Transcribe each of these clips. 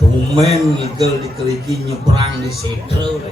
tumen ngigel dikeliki nyebrang di situ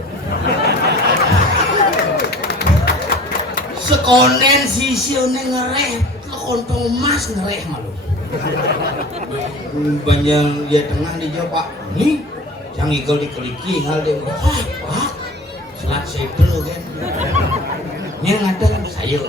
sekonen sisione ngereh kontong emas ngereh malu banyak dia tengah di jauh pak nih yang ngigel dikeliki hal dia pak selat situ kan ini ada sayur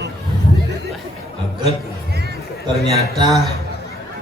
agak ternyata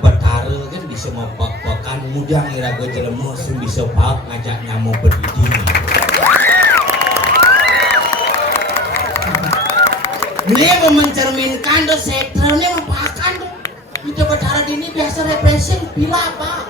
Betara kan bisa mepak-pakan mudang iraga jelema sing bisa pak ngajak nyamuk berdidi. Ini mencerminkan do setra ini mempakan do. Itu Betara ini biasa repressing bila apa?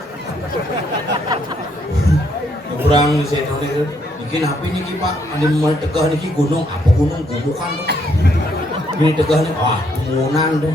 Kurang setra ini bikin HP ini Pak, ada mau tegah ini gunung apa gunung gumukan do. Ini tegah ini wah gunungan do.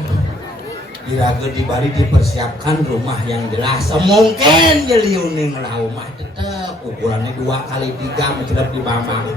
Iraga di bari dipersiapkan rumah yang jelas mungkin jeliuning lah rumah tetep ukurannya 2 kali 3 mencelap di bambang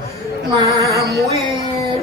mamuel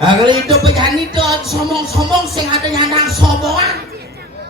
kali itu pejani itu sombong-sombong sing ada nyandang sombongan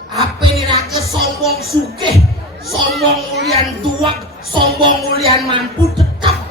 apa ini raga sombong sugih sombong ulian tuak sombong ulian mampu tetap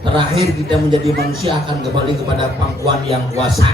terakhir kita menjadi manusia akan kembali kepada pangkuan yang kuasa.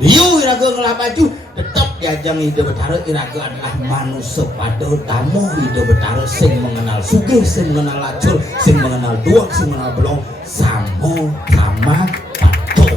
Liu iraga ngelah baju tetap diajang hidup Betara iraga adalah manusia pada tamu hidup Betara sing mengenal sugih sing mengenal lacur sing mengenal duak sing mengenal belong samo sama patuh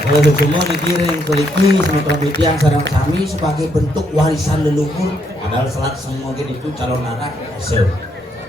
kalau semua dikirim keliki sama terbidian sarang sami sebagai bentuk warisan leluhur padahal salat semua itu calon anak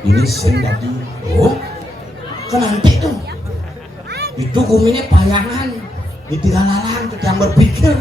ini sing jadi oh kan nanti tuh itu kuminya payangan di tiga lalang kita yang berpikir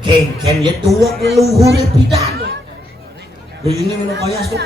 ken ya tua leluhur pidan ini minum payas tuh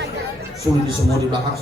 sulit semua di belakang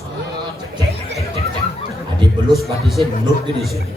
adik belus batisnya menurut di sini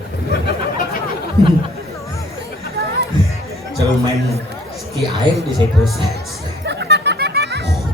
coba main ski air di situ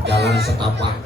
jalan setapak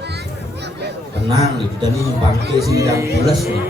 tenang gitu dan ini bangke sini dan pulas nih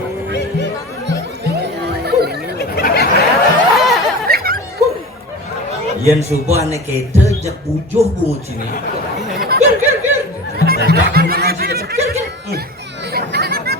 yang subuh aneh kete jak bujuh bungut sini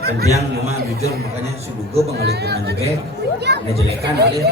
dan yang memang jujur makanya si bugo pengalikunan juga ngejelekan alih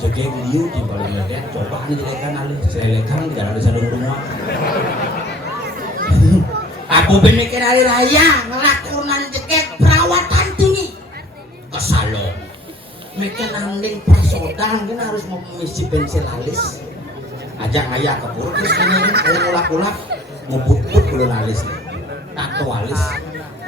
juga liu di balik medan coba ngejelekan alih selekan tidak ada sadung rumah aku mikir hari raya ngelakunan jeket perawatan tinggi ke salon mikir nanding prasodang kan harus memisi pensil alis ajak ayah ke pura terus ini kalau ulak-ulak ngebut-but belum alis tato alis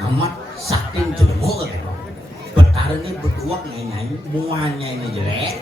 amat saking jelemu Betara ini berdua nyanyi muanya ini jelek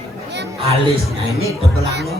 alisnya ini tebelangnya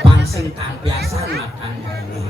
pangsing tampiasan matanya ini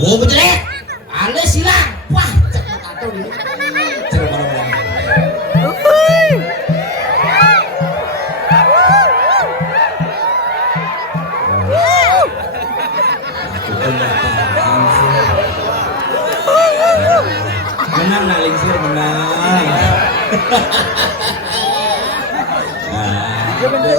oh jelek alis hilang wah cek tato ini cek barang-barang menang nak lingsir menang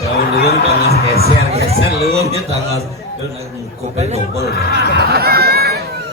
tahun luang tengah geser luang ya tengah kuping double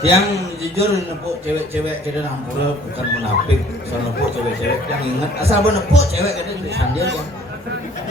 yang jujur nepuk cewek-cewek kita nampura bukan menapik soal nepuk cewek-cewek yang ingat asal nepuk cewek kita juga sandil ya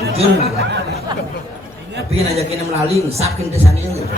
jujur gitu tapi ngajakin melalui ngesakin desannya gitu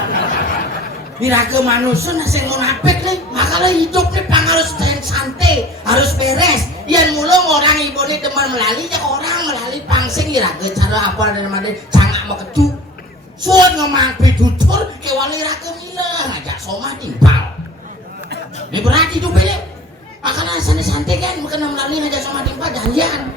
Miraga manusia nasi munafik nih, makanya hidup nih pang harus santai, harus beres. Yang mulung orang ibu nih teman melalui, ya orang melalui pangsing miraga cara apa dan mana cangak mau keju. Suat ngemangpi tutur, kewali raga milah, ngajak somah timpal. Ini berarti tuh pilih, makanya santai kan, bukan melalui ngajak somah timpal janjian.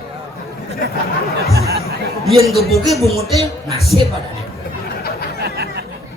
Yang gebuki bungutnya nasib padanya.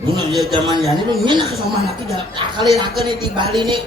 Munang dia zaman jani lu nyenak sama laki jalan akali raga nih di Bali nih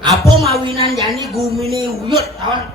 apa mawinan jani gumi nih uyut tahun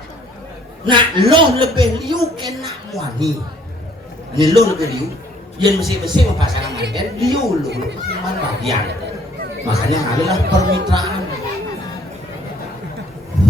nah lo lebih liu kena muani ini lo lebih liu yang mesti pasangan manten liu lo mana bagian makanya adalah permitraan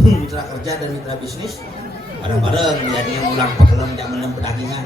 mitra kerja dan mitra bisnis bareng-bareng jadi yang ulang pekelam jangan menem pedagingan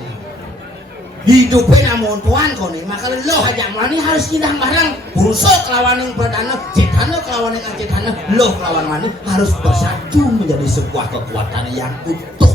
hidupnya namun tuan kau nih maka lo aja mani harus nyidang barang pulso kelawan yang perdana cetana kelawan yang cetana lo kelawan mani harus bersatu menjadi sebuah kekuatan yang utuh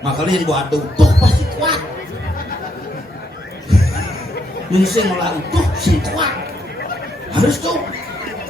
maka lian buat utuh pasti kuat Indonesia malah utuh sih kuat harus tuh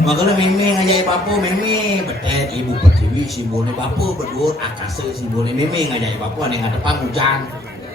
makanya meme ngajai bapu meme betet ibu pertiwi simbolnya bapu berdua akase simbolnya meme ngajai bapu ada yang depan hujan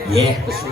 kesu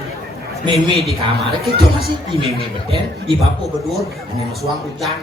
meme di kamar gitu masih di meme betet di bapu berdua ada masuang hujan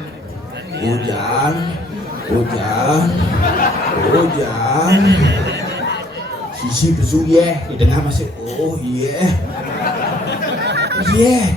sisi besu di tengah masih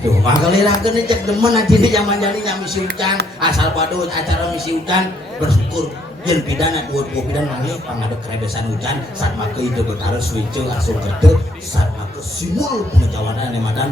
tuh makanya lagi nih cek demen nanti di zaman jani misi hujan asal padu acara misi hujan bersyukur yang pidana dua pidana nangis pangada kerebesan hujan saat maka itu bertaruh switch asuh kerja saat maka simul pengejawanan nemadan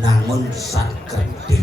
namun saat kerja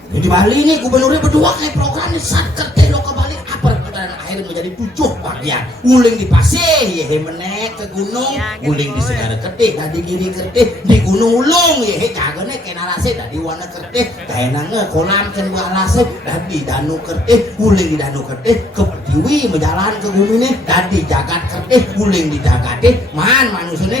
di Bali ini gubernurnya berdua kayak program nih saat kerja lo kebalik apa perputaran akhir menjadi 7 bagian uling di pasir ya menek ke gunung uling di segara kertih tadi kiri kertih di gunung ulung ya jaganya kena rase tadi warna kertih kayak nangga kolam kan buah rase tadi danu kertih uling di danu kertih ke pertiwi menjalan ke gunung ini tadi jagat kertih uling di jagatih man manusia ini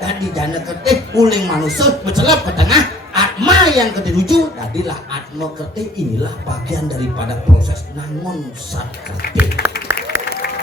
tadi jana kertih uling manusia bercelap ke tengah atma yang ketujuh tadilah atma kertih inilah bagian daripada proses nangon sat kertih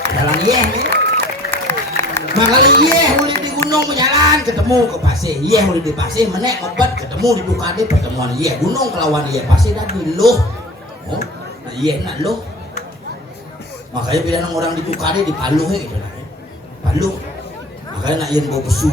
jalan nih makanya mulai di gunung berjalan ketemu ke pasir mulai di pasir menek obat ketemu di Dukade pertemuan gunung kelawan pasir tadi loh nak loh makanya bila orang di Dukade di Paluh gitu lah Paluh makanya nak yang bawa pesu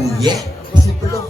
pesu peluh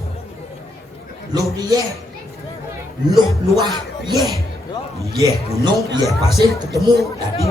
loh loh luah gunung pasir ketemu tadi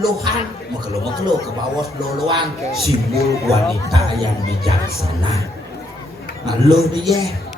lohan makelo ke bawah loan simbol wanita yang bijaksana nah lo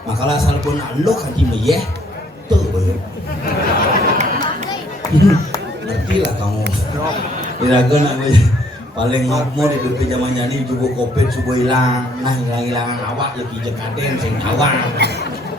makalah asal pun lo kan di tuh ngerti lah kamu iragan paling makmur hidup di zaman jani juga covid subuh hilang hilang awak ya pijak kaden sing awang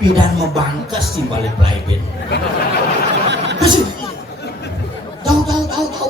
pidan membangkes si balik pelaibin tahu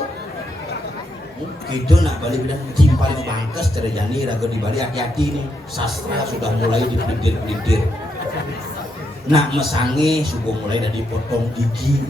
gitu nak balik pidan cimpal membangkes terjadi raga di balik hati-hati nih sastra sudah mulai dipelintir nak mesangi subuh mulai dari potong gigi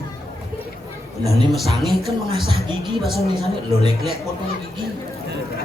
nah ini mesangi kan mengasah gigi bahasa misalnya lo lek-lek potong gigi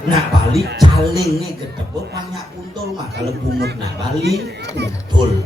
nak balik calingnya ketebel panyak puntul mah kalau bungut nak balik puntul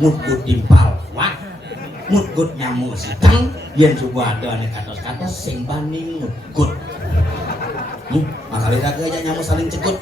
mutgut timpal kuat mutgut nyamuk sitang yang coba ada ane katos-katos sing banding mutgut makanya aja nyamuk saling cekut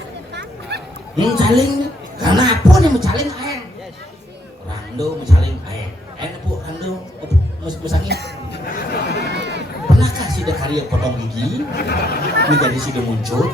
saling karena apa nih mencaling air rando mencaling air bu rando mesangnya pernahkah si karya potong gigi menjadi si muncul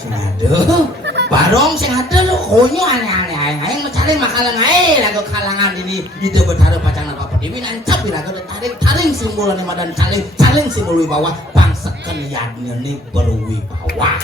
senado barong sing ada lo konyo aneh-aneh aing mencari makalang ae lagu kalangan ini itu bertaruh pacang apa pertiwi nancap lagu taring simbolan madan caling simbol wibawa bangsa kalian ini berwibawa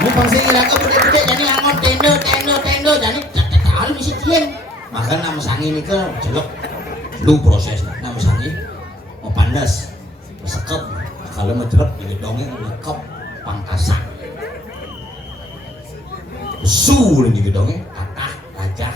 mu bangsa lagu gede-gede jadi angon tendo jadi tahu misi tien maka nama sangi ini ke jelek lu proses nama sangi mau pandas sekep kalau menjelek jadi dongeng lekep pangkasak su di gedongnya tatah raja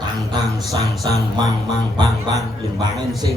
tang sang mang bang limbangin sing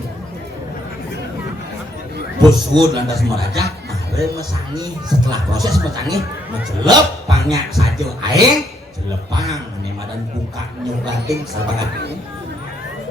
buswud lantas meraja mesangi setelah proses mesangi mencelep panyak saja aing celepang madan buka nyung gading sabaran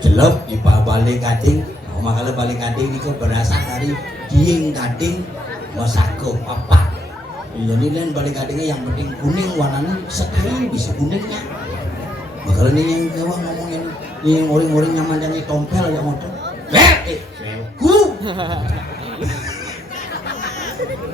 celep ipa balik gading makanya balik gading itu berasal dari dieng gading masako apa jadi lain balik gadingnya yang penting kuning warnanya sekali bisa kuningnya makanya ini yang kawah ngomongin ini yang orang-orang nyaman jadi tompel aja motor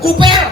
kupel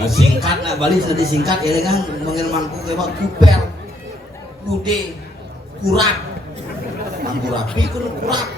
nah, singkat nak balik sudah disingkat ya kan manggil mangku kayak kupel bude kurap mangku rapi kurap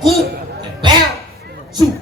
ku kupel su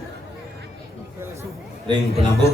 ring penambuh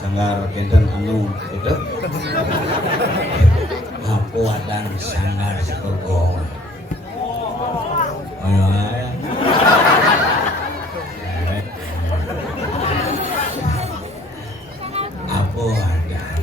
sanggar kinten anu itu apa wadang sanggar sekogong ayo apa wadang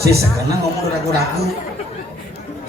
si sekarang ngomong ragu-ragu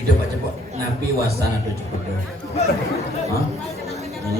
coba coba nabi wasana tuh cepet dong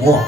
wah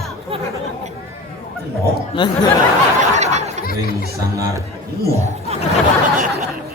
ring sangar wah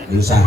bisa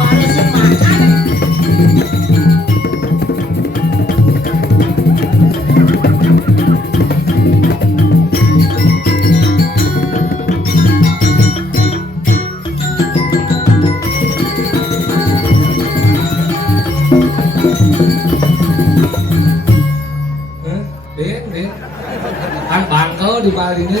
ini.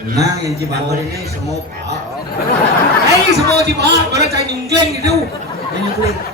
Nah, yang Cibagor ini semua Pak. Semua Cibagor, mana cai nyungjeng gitu.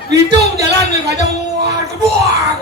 Itu jalan nih kacang kedua.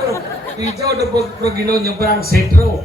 Hijau udah pergi nyebrang Setro.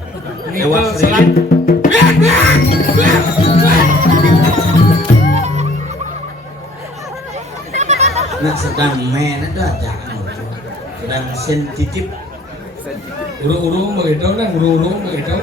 Lewat selat. Nah sedang main ada jangan sedang sensitif. Uru-uru begitu, nang uru-uru begitu.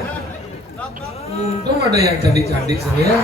Untung ada yang cantik-cantik saya.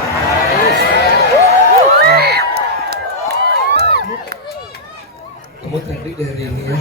Kamu cantik dari ini ya.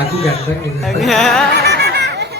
Aku ganteng ini.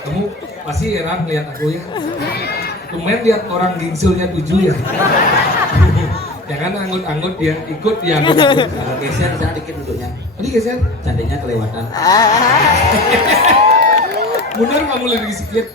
Kamu pasti heran lihat aku ya. Kemarin lihat orang gingsulnya 7 ya. Jangan anggut-anggut dia, ikut dia. Kalau geser saya dikit duduknya. Tadi geser. Cantiknya kelewatan. Bener kamu lagi sikit.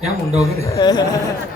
Yang mundong deh.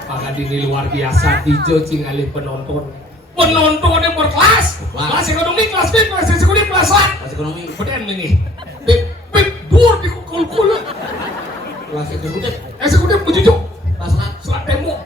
Pak Adi ini luar biasa. Dijo Cingalih penonton. Penontonnya berkelas. Kelas ekonomi, kelas B, kelas eksekutif, kelas A. Kelas ekonomi. Beden ini. Bip, dur di kul-kul. Kelas Eksekutif bejujuk. Kelas A. Selat demo.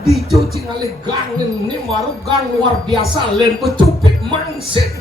Dijo Cingalih gang ini baru gang luar biasa. Len pecupit mangsit.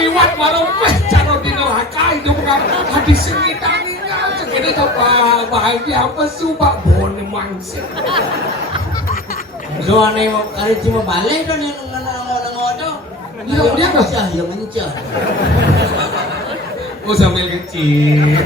Liwat baru cara di neraka itu bukan hadis sengitaninya segini apa bahagia apa subak bone mangsit doa nih mau kali cuma balik kan yang ngono iya dia mencah ya mencah oh sambil kecil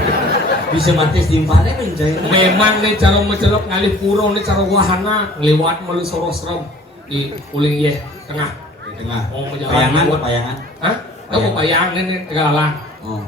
bisa mati setimpane mencah memang nih cara mencelok ngalih puro nih cara wahana lewat melalui sorosrem di uling ye tengah mau menjalan payangan hah? Kamu bayang ini Tegalang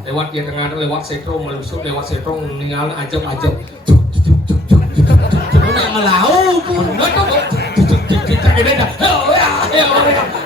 lewat dia tengah lewat setro melusuk lewat setro meninggal ajak nak melau pun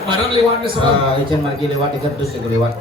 barang lewat serem ikan margi lewat ikan terus juga lewat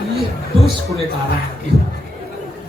iya terus kulit arah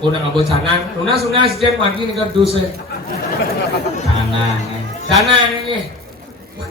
udah nggak bocanan sunah sejak margi nih kan terus canang nih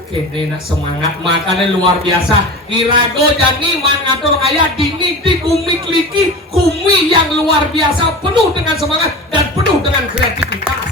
kene nak semangat makanya luar biasa Irago jani mangatur ayah dini di kumi kliki kumi yang luar biasa penuh dengan semangat dan penuh dengan kreativitas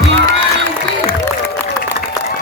ini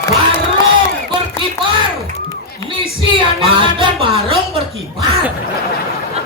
barong berkibar misi ada barong berkibar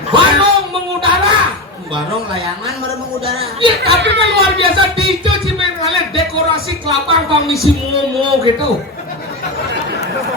barong mengudara barong layangan baru mengudara ya tapi kan luar biasa Dijo Cimengalit dekorasi kelabang bang misi momo gitu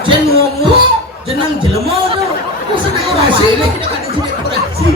jen ngomong jenang jelemo tuh masa dekorasi ini kita kan dekorasi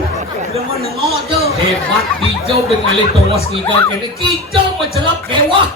jelemo nengok tuh hebat Dijo Bengalit tongos ngigal kene kijau mencelap kewah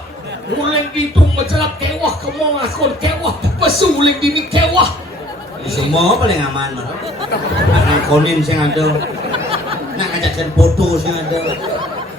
uling itu mencelap kewah kamu ngakon kewah pesu uling dini kewah semua paling aman mah anak konin sih ada nak ngajakin foto sih ada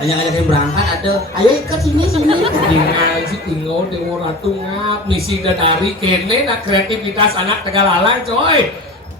hanya ngajakin berangkat ada ayo ke sini tinggal si tinggal dewa ratu ngap misi dari kene nak kreativitas anak Tegalalang coy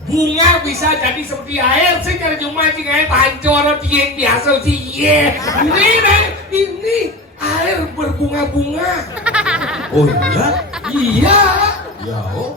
bunga bisa jadi seperti air sih kalau cuma air pancor tieng biasa sih ye ini air berbunga-bunga oh iya iya oh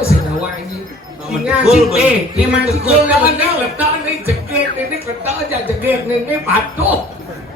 senawa ini Gimana cikul letak nih jegek ini letak aja jegek ini patuh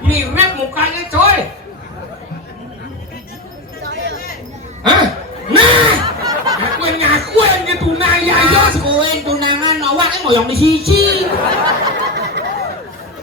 mirip mukanya coy hah? Nah ngakuin gitu nah ya ngakuin tunangan awaknya ngoyong di sisi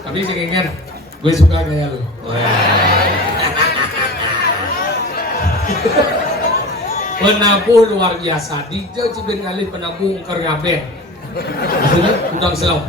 tapi sih ingin gue suka gaya lu penabuh luar biasa Dijo Cibengalit penabuh ungker ngaben maksudnya udang selam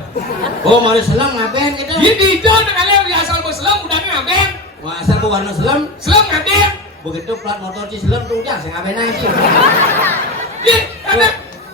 oh mau selam ngaben gitu ini Dijo dengan asal berselam udang ngaben wah asal warna selam ngaben begitu plat motor ci selam tuh udah saya ngaben aja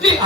di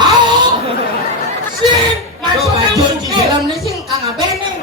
sing masuk baju ci selam nih sing kang ngaben nih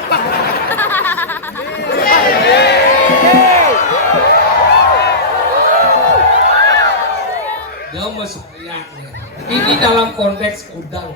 dia masuk riaknya ini dalam konteks udang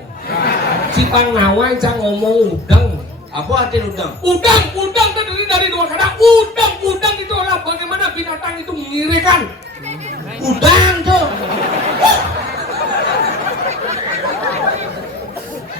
si Pangnawai cang ngomong udang apa arti udang? Udang terdiri dari dua kata udang itu adalah bagaimana binatang itu mengirikan udang tuh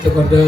kepada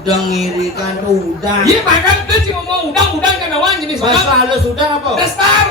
udang ngirikan udang. Iya makan dia cuma mau udang kan awan jenis udang. Bahasa halus udang apa? Dasar.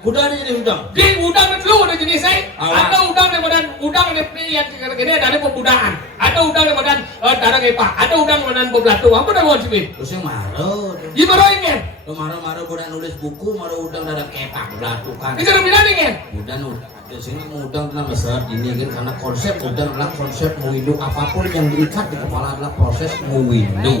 Udang ini jenis udang. Di udang itu ada jenis Awak. ada udang daripada udang yang gini ada pembudaan. Ada udang daripada darah kepa. Ada udang daripada pembelatu. Apa dah buat sih? Terus yang marah. Iya baru ini. Lo marah budak nulis buku, marah udang darah kepak belatu kan. Ini cara bilang ini. Udang di sini udang pernah besar ini kan karena konsep udang adalah konsep mewindung apapun yang diikat di kepala adalah proses mewindung.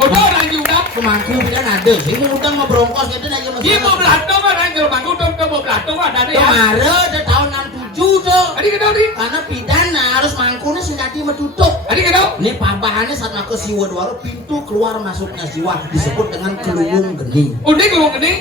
Udah orang udang. Semangku kan ada sih udang mau berongkos itu aja mas. Iya mau belatu kan anjir bangku tuh mau belatu ada ya. Kemarin ada tahun 67 tuh. Adik kita nih. Karena pidana harus mangkunya sih tadi menutup. Adik kita. Ini pampahannya saat mau ke siwa dua pintu keluar masuknya siwa disebut dengan keluwung geni. Udah keluar gede.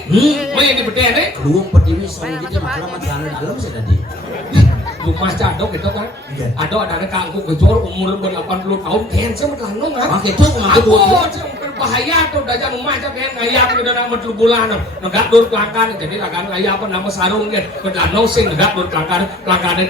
Mau yang di bedanya nih. Keluwung pertiwi sama gitu makanya masalah dalam sih tadi. Rumah cadok gitu kan. Iya. Ada kangku kejor umur ber-80 tahun cancer metelangno kan. Oke itu Aku berbahaya tuh dajang rumah aja kan ngayap udah nama 7 bulan. Negak dur kelangkan jadi lagan ngayap nama sarung kan. Pedano sing negak dur kelangkan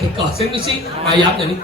kita sing misi ngayap jadi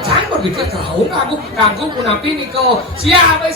Jangan berpikir kau kangku pun api nih kau siapa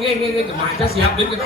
ngene macam siap gitu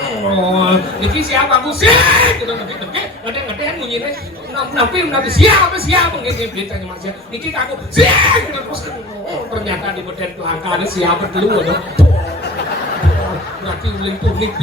niki siapa aku siap gitu ngede bunyinya napi siapa ngene beritanya macam niki aku siap gitu terus ternyata di beden pelangkane siapa dulu ada berarti ulin tunik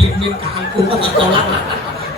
kangku tolak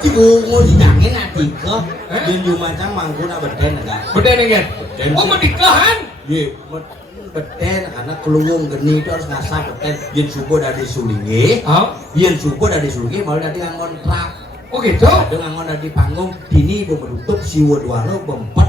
Cikungu dicangin adika dan jumacang mangku na beden enggak beden kan oh menikahan iya beden karena keluwung geni itu harus ngasah beden yen subuh dari sulingi yen subuh dari sulingi malah dari ngangon trap oh gitu ada ngangon dari panggung dini menutup siwa duano bempet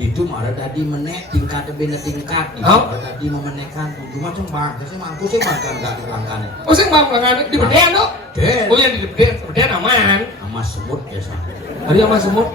itu malah tadi menek tingkat bina tingkat itu malah tadi memenekkan cuma bang saya mangku sih makan enggak kelangkan oh sih bang kelangkan di beden tuh oh yang di beden aman sama semut biasa ada sama semut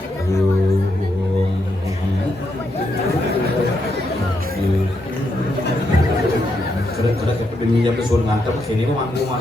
kada kayak peduli jam suruh ngantar sini mah mangku mah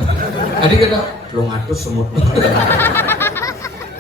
adik kita lu ngatus semut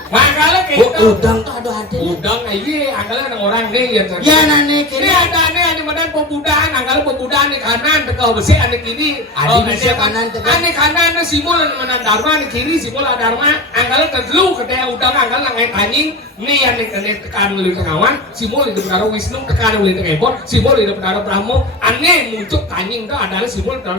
makanya kita udang tuh ada udang iya anggalnya ada orang nih ya nane ini ada nih ada badan pembudaan anggal pembudaan di kanan tegak besi ada kiri bisa kanan tegak ada kanan simul mana dharma di kiri simul ada dharma anggalnya terlalu kedai udang anggal langai tanying nih yang tekan oleh kawan simul itu benar Wisnu tekan oleh tekebon simul itu benar Brahmo aneh muncul tanying itu adalah simul dalam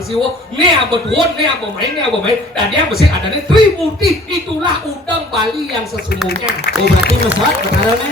siwo nih apa tuan nih apa main dan dia besi ada nih Trimuti itulah udang Bali yang sesungguhnya oh berarti mesat betarane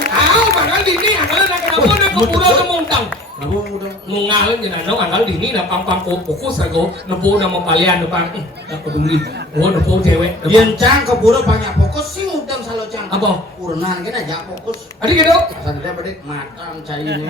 bakal dini anggal nak kenapa nak kupuro sama udang kenapa udang nungalin jenano anggal dini na pang fokus aku nepo nama palian depan tak peduli nepo cewek yen cang keburu banyak fokus sih udang selalu cang apa urenan kan aja fokus adik gitu asal dia bedik matang cari ini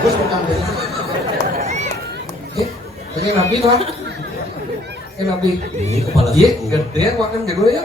fokus udang deh pakai nabi tuh pakai nabi ini kepala iya suku gede wakan jago ya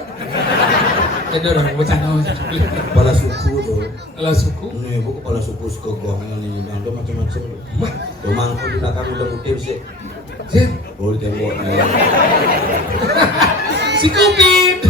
ada orang bercanda kepala suku tuh kepala suku nih bu kepala suku suka gorengan ini yang macam-macam tuh mangkuk di belakang udah kutip sih boleh tembok si Kupit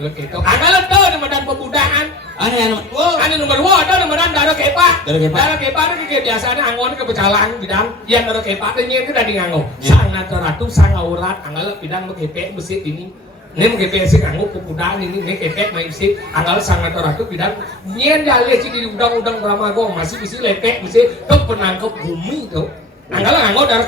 Gitu. Anggalan tuh di medan pembudaan. Ane nomor 2 ada di medan darah kepa. Darah kepa itu kayak biasanya angon ke pecalang bidang. Yang darah kepa itu nyer kita di nganggo. Sang ratu sang aurat anggalan bidang bekepe besi ini. Ini bekepe sih nganggo pembudaan ini kepe main sih anggalan sang ratu bidang. Nyer dalih sih di udang-udang Brahmago masih bisa lepek masih tuh penangkep bumi tuh. Anggalan nganggo darah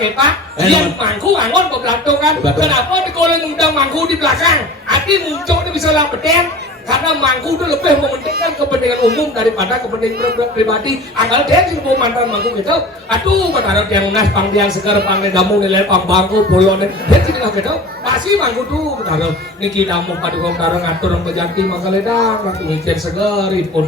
kepa, dia mangku angon bebelato kan. Kenapa di kolong udang mangku di belakang? Arti muncul dia bisa lampetin karena mangku itu lebih mementingkan kepentingan umum daripada kepentingan pribadi. Anggalan dia sih mau mantan mangku gitu. Aduh, berharap yang nas pang yang segar pang damu nilai pang bangku polon dia tidak gitu. Pasti mangku tuh berharap niki damu pada kong ngatur orang pejanti mangkaledang, waktu mikir segar, ipun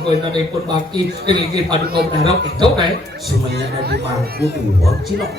koinan ipun baki, niki pada kong berharap itu kan. semenjak dari mangku uang cilok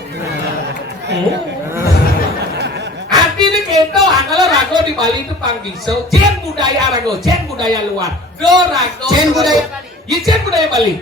artinya kita anggalan rago di Bali itu panggiso cen budaya rago, cen budaya luar do rago cen budaya Bali ya cen budaya Bali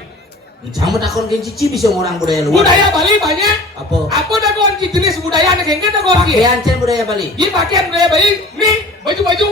kamu takon ke cici bisa orang budaya luar budaya Bali banyak apa takon jenis budaya nih kayaknya takon pakaian cen budaya Bali ya pakaian budaya Bali nih baju-baju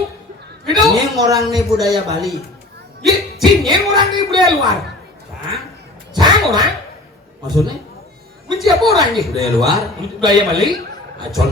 gitu yang orang nih budaya Bali ya cing yang orang nih budaya luar Sang orang? Maksudnya? Benci apa orang nih? Budaya luar? Budaya Bali? Acon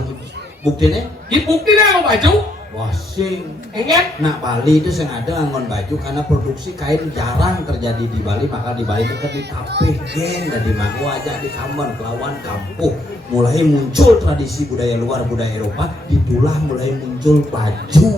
buktinya? Dibuktinya apa baju? Washing. Enggak? Nah Bali itu sengaja ngangon baju karena produksi kain jarang terjadi di Bali, maka di Bali dekat di tapih geng dan di Mago aja di Kamban kelawan kampung mulai muncul tradisi budaya luar, budaya Eropa, ditulah mulai muncul baju.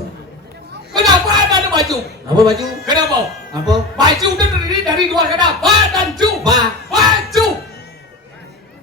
Kenapa ada baju? Apa baju? Kenapa? Apa? Baju itu terdiri dari dua kata ba dan ju. Baju.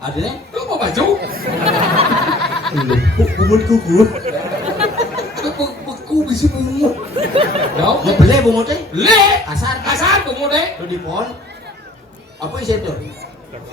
Adanya? Itu apa baju? Bungut kuku. Beku bisa bungut. Mau beli bungut teh? Le. Kasar bungut deh. lu di pohon. Apa isi itu?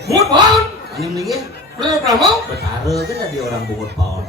Bungut pohon. Ini mendingin? Berapa? Betara kan ada orang bungut pohon.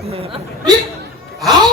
Ih, tahu?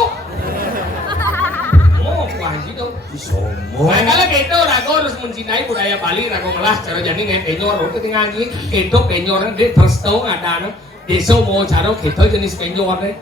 Oh, wajib dong. Sombong. Nah, kalau gitu rago harus mencintai budaya Bali, rago melah cara jadi nggak penyor, itu tinggal gini, itu penyor dia terus tahu ada no, desa mau cara itu jenis penyor deh.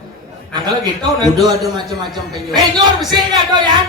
Nah kalau gitu, Udah ada macam-macam penyor. penyor mesti nggak doyan.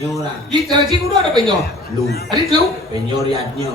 Nyorang. Di cara ciku ada penyor. Lu. Ada lu? Penyor yadnya.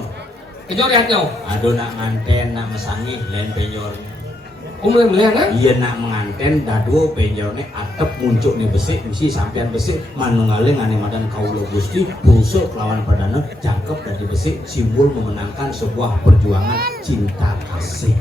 Penyor lihat nyaw. Ado nak nganten nak mesangih lain penyornya. Mulai melihat kan? Iya nak menganten dadu penyornya atep muncul nih besi misi sampean besi manungale ngane madan kaulo gusti pulso kelawan perdana jangkep dari besi simbol memenangkan sebuah perjuangan cinta kasih.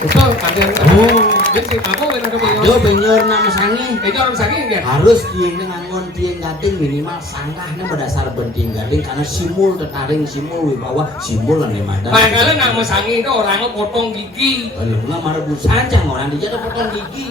Betul, ada. Oh, jadi apa yang ada penyor? do penyor nak mesangih. Penyor misalnya enggak? Harus tiang dengan ngon tiang gading minimal sanggahnya berdasar benting gading karena simbol tertaring simbol wibawa simbol ane madan. Nah kalau nak mesangi itu orangnya potong gigi. Belum nggak merebut sancang orang dia ada potong gigi.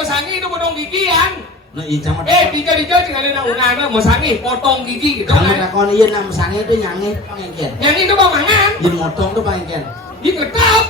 Mesangi itu potong gigi kan? Nah ini sama. Dijo tinggal nak unana mesangi potong gigi gitu Kalau kan? takon iya nama sange itu nyange pangengken. Yang itu bang mangan? Yen motong tuh pangengken. Diketok.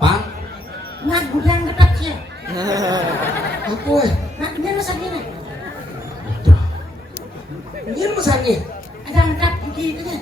Pang. Nak gudang ketat ya. Apa? Nak ini masak ini. Ini mesangi. Ada angkat gigi itu ya.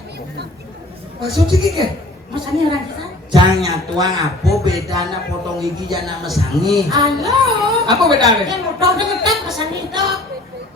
Masuk gigi kan? Masaknya orang kita. Jangan tuang apa bedana potong gigi jangan mesangi. Halo. Apa bedanya? Yang motong itu ketat masaknya itu.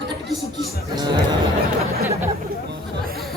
Ketat kis-kis.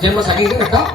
Jangan mesangi itu ketok.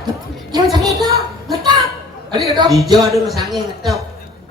Yang masaknya itu ketat. Ada ketok? Ijo ada mesangi ngetok.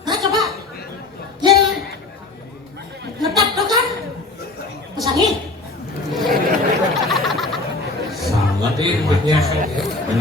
Nah coba. Yang ketat tuh kan. Masaknya. Sangat Ribetnya.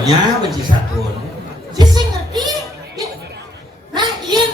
nya benci sabun. Sisi ngerti. Nah iya.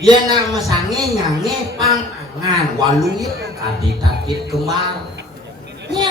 Iya nak mesangi nyange pangangan walung itu kaditakit kemar. Iya.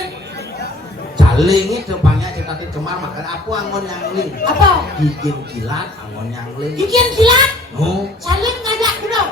Caling itu pangnya citatit kemar makan apa angon nyangling. Apa? Gigin kilat angon nyangling. Gigi yang kilat. No. Saling ngajak dulu.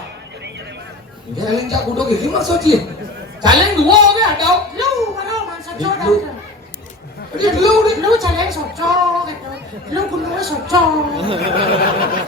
Saling jak kudo gigi maksudnya. Saling dua ke ada. Lu mana mangsa Lu. coba. Dia dulu deh. Lu jalan soco gitu. Lu gunungnya soco.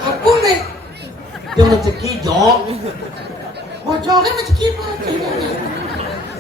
Apa nih? Dia rezeki jok. Bojo kan rezeki apa?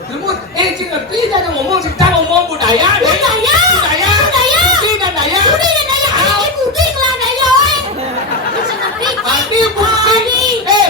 Lu cing ngerti jangan ngomong kita ngomong budaya deh. Budaya. Budaya. Budaya. Budi dan daya. Budi dan daya. Ini budi lah daya. Bisa ngerti? Budi budi.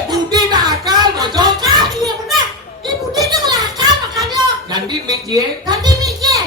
Budi nakal bojo. Akal, iya benar. Ini budi itu kalau akal makanya. Ganti mikir. Ganti mikir.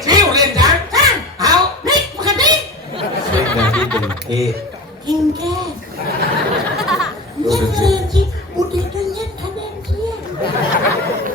Ciu rencang. Kan? Hao. Nik, makan nik. Jadi dengki. Kingke. Nyen ngerenci. Budi itu nyen kadang dia.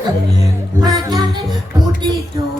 Pengen Makanya Budi itu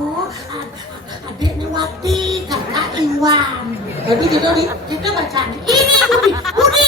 adiknya Wati, kakak Iwan. Tadi kita nih. Kita baca ini Budi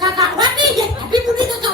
kakak Wati ya, tapi Budi kakak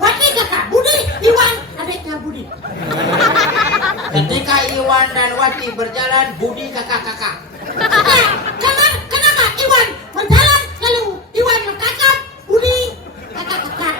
Wati kakak Budi, Iwan adiknya Budi. Ketika Iwan dan Wati berjalan, Budi kakak-kakak. Kenapa Iwan berjalan lalu Iwan kakak Budi kakak.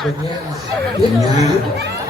Benar.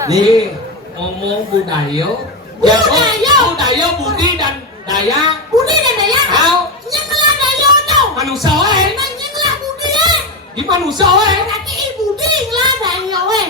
Nih ngomong budaya. Budaya Budi dan daya. Budi dan Daya. Hao. Nyelah Daya tuh. Manusia eh. Nyelah Budi eh. Di manusia eh. Berarti Budi nyelah Daya eh.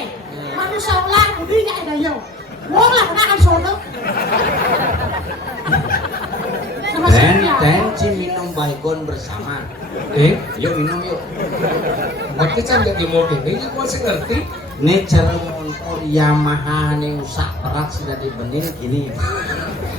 Manusia lah Budi nggak Daya. Wong lah pernah kan sono. Dan minum baygon bersama. Yuk minum yuk. Ngerti kan jadi mau ini gua sih ngerti. Ini cara mengukur Yamaha yang usak berat sudah dibening gini.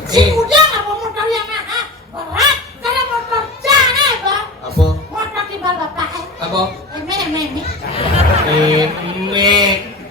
Si muda nggak mau motor Yamaha berat, kalau motor jangan bang. Apa? Emek.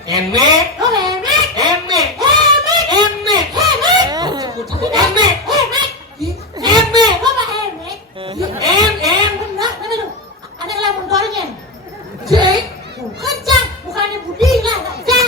Emek. Oh, emek. Emek. Emek. Apa emek? Benar, kan itu. Ada lamun gorengnya. Cek. Kencang, bukannya Budi lah, kencang.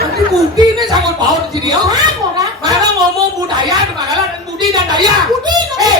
Nanti Budi ini sangat bau di sini ya. Apa orang? Mana ngomong budaya di Bangkalan dan Budi dan Daya. Budi.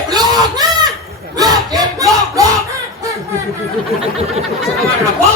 Belum. Belum. Sekarang apa?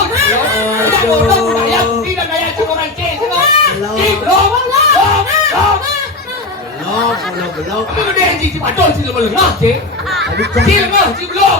Tidak ngomong budaya Budi dan Daya sama orang C. Belum. Belum. Tapi udah yang cici padol sih lama lengah cek. Ci belum.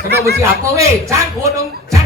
Kenapa mesti apa weh? Cang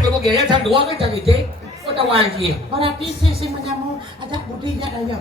lo gaya cang dua kan cang ije. Kau tahu lagi? Berarti si menyamu ajak Budinya aja.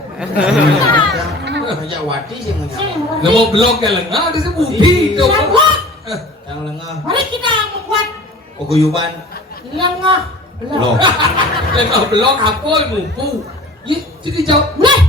Ajak Wati sih menyapa. Lo mau blok ya lengah, ada Budi tuh. Yang lengah. Mari kita membuat Paguyuban. lengah. Belum. Lengah blok apa mupu? Ye, jadi jauh. Boleh.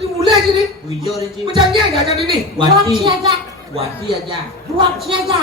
Ini mulai jadi. Hijau deh Cik. Macamnya aja kan ini. Wati aja. Dua aja.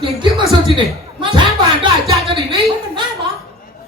Kengkeng masuk sini. Saya bantu aja jadi ini. Benar, Pak.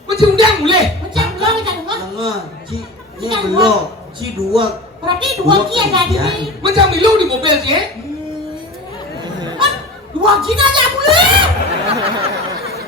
Macam dia mulai. Macam belum macam apa? Lengah. Ci belum. Ci dua. Berarti dua aja ini. Macam milu di mobil sih. Dua aja boleh.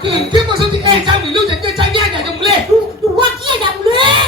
Kengkeng masuk sini. Jangan milu jadi cangnya aja mulai. Dua aja boleh.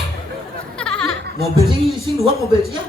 Mobil sih dua mobil sih ya.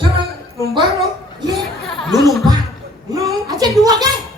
Cara numpang lo. Ye. Lu numpang. No. Aja dua kan?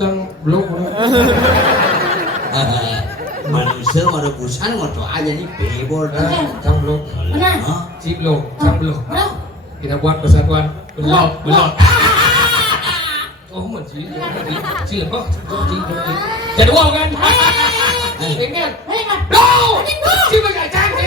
Cang blok. Manusia ada busan ngoto aja nih bebol. Cang blok. Benar. Si blok. Cang blok. Benar. Kita buat persatuan. Belok. Oh masih. Si lemah. Jadi wow kan? Ingat. No. Si bagai cang ni.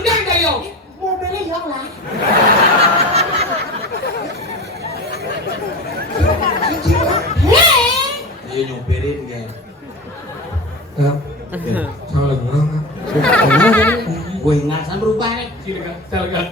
Ingat dah yo. Mobilnya yang lah. Iya nyupirin kan. Salah lemah. Gue ngasan berubah nih.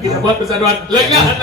Kita buat persatuan. Lega.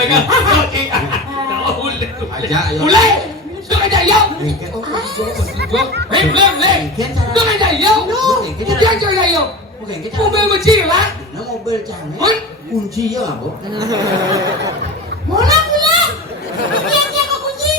Aja yo. Mulai. Duk aja yo. Belum. Duk aja yo. Udah aja yo. Mobil kecil lah. Nó mobil canggih. Kunci ya apa? Mana punya? Kunci kok kunci?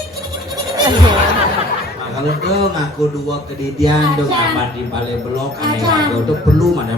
Kalau tuh ngaku dua kedidian tuh kapan di balai blok aneh ngaku tuh perlu mana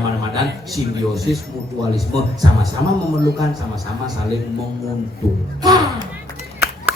simbiosis mutualisme sama-sama memerlukan sama-sama saling menguntungkan.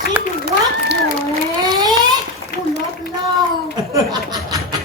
Si dua boleh. Belum.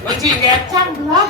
Kunci kan? Cang belum.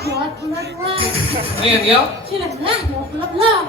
Ayo yo. Si lengah belum.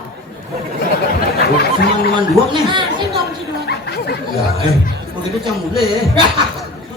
Cuma dua nih. Si dua. Ya begitu cang boleh.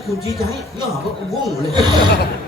Kunci cahaya, ya apa kubung boleh.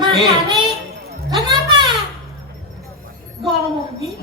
Makanya, kenapa? Ngomong gitu.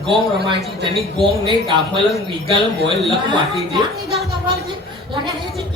Gong ramai sih, jadi gong nih gamelan legal boleh lek mati dia. Tinggal gambar sih, lagi sih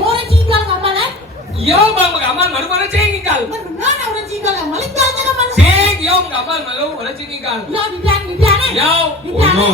orang tinggal gambar kan? Yo bang gamal malu mana cing tinggal. Benar orang tinggal gambar, tinggalnya gambar. Cing yo gamal malu mana cing tinggal. Yo di bilang. Yo,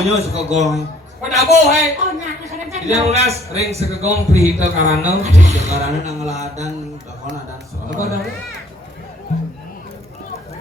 Nyo suka gong. pada boh hai. Oh nak kadang-kadang. Dia ulas ring segegong prihito karana. Karena nang ladan bakona dan soal. Apa dah?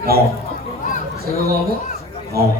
Oh, Segegong apa? oh,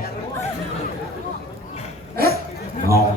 oh.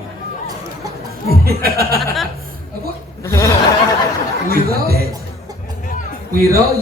Apa? Wiro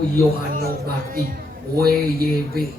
Yohano Bakti WYB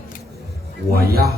Wayah.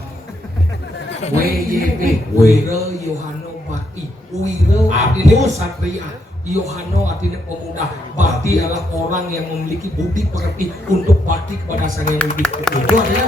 WYB Wiro Yohano Bakti. Wiro artinya satria, Yohano artinya pemuda. Bakti adalah orang yang memiliki budi pekerti untuk bakti kepada sang yang lebih. Itu adalah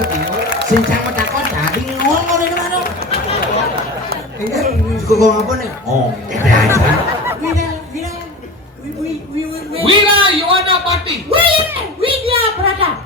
sincang metakon tadi ngomong dari mana? Suka gong apa nih? Oh, Wira Yohana Bakti. Widya berada.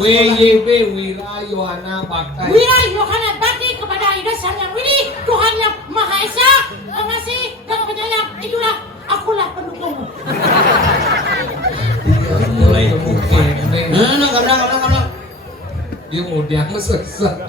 WYB Wira Yohana Bakti. Wira Yohana Bakti kepada Ida Sang Yang Widi, Tuhan yang Maha Esa, Pengasih dan Penyayang. Itulah akulah pendukungmu. Mulai Kadang. dia mau dia sesat.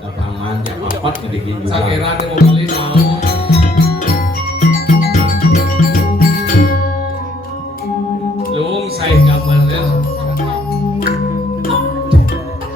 Gampang manja. cepat dibikin juga. Sakeran yang mau beli mau. Lung saya gambarnya.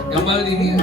Gambar ini.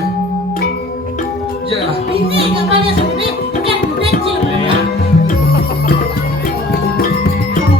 Ya. Ini gambarnya seperti yang kecil. Ya.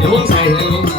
Lung saya lung.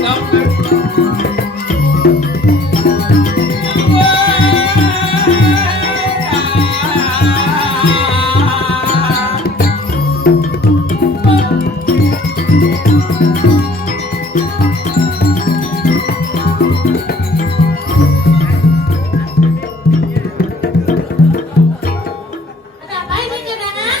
Ada apa ini cadangan?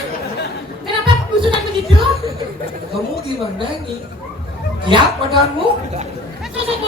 Kenapa busukan begitu? Kamu gimana nih? Ya padamu? Sosok.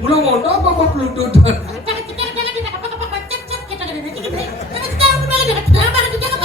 Belum mau apa kok peludut? Jangan tidak apa-apa cet kita gede nanti gede. Jangan sekarang udah jangan drama itu jangan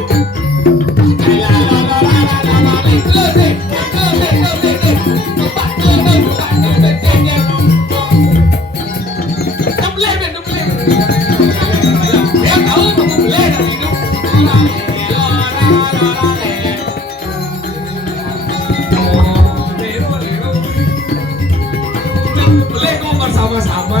Boleh kok bersama-sama.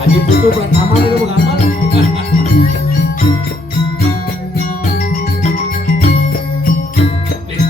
Aji putu pertama itu gambar.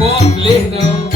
Boleh dong.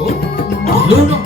Oh, Lu dong.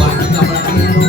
Wah, gambar kami itu.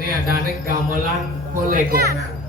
Ini ada nih gamelan boleh kok.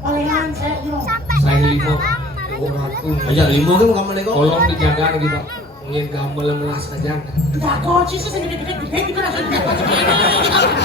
Olehan saya yo. Saya 5 Aja limo kan gambar lego. tolong dijaga lagi pak. Ingin gamelan melas saja. Jago sih gede gitu langsung jago.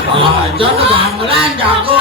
Aja tuh gamelan jago.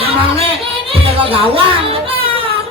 Emang nih kita gawang.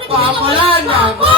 Gamelan jago.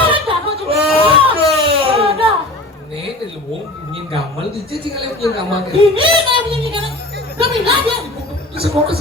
Nih di luwung ingin gamel di cici kali ingin gamel. Ini saya punya kan. Kami aja. Semua.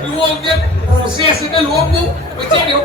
Luwungnya proses itu luwung bu, becek yuk.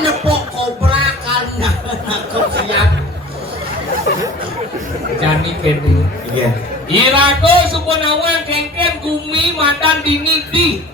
Nepok kobrakan. Nangkep siap. Jani kene. Iya. Irago suponawang kengken gumi madan dinidi.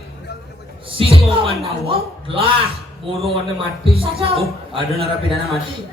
Singo manawang lah buronnya mati. Oh, ada narapidana mati.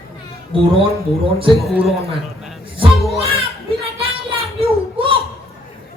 Buron sing buronan. Semua binatang yang dihukum.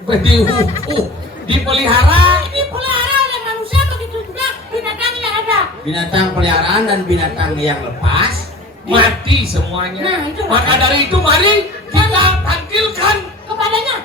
Dihukum, dipelihara. Ini pelihara oleh manusia begitu juga binatang yang ada. binatang peliharaan dan binatang yang lepas mati semuanya. Nah, itu Maka dari itu mari kita tampilkan kepadanya.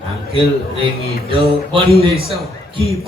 tangkil ringido Bondeso. ki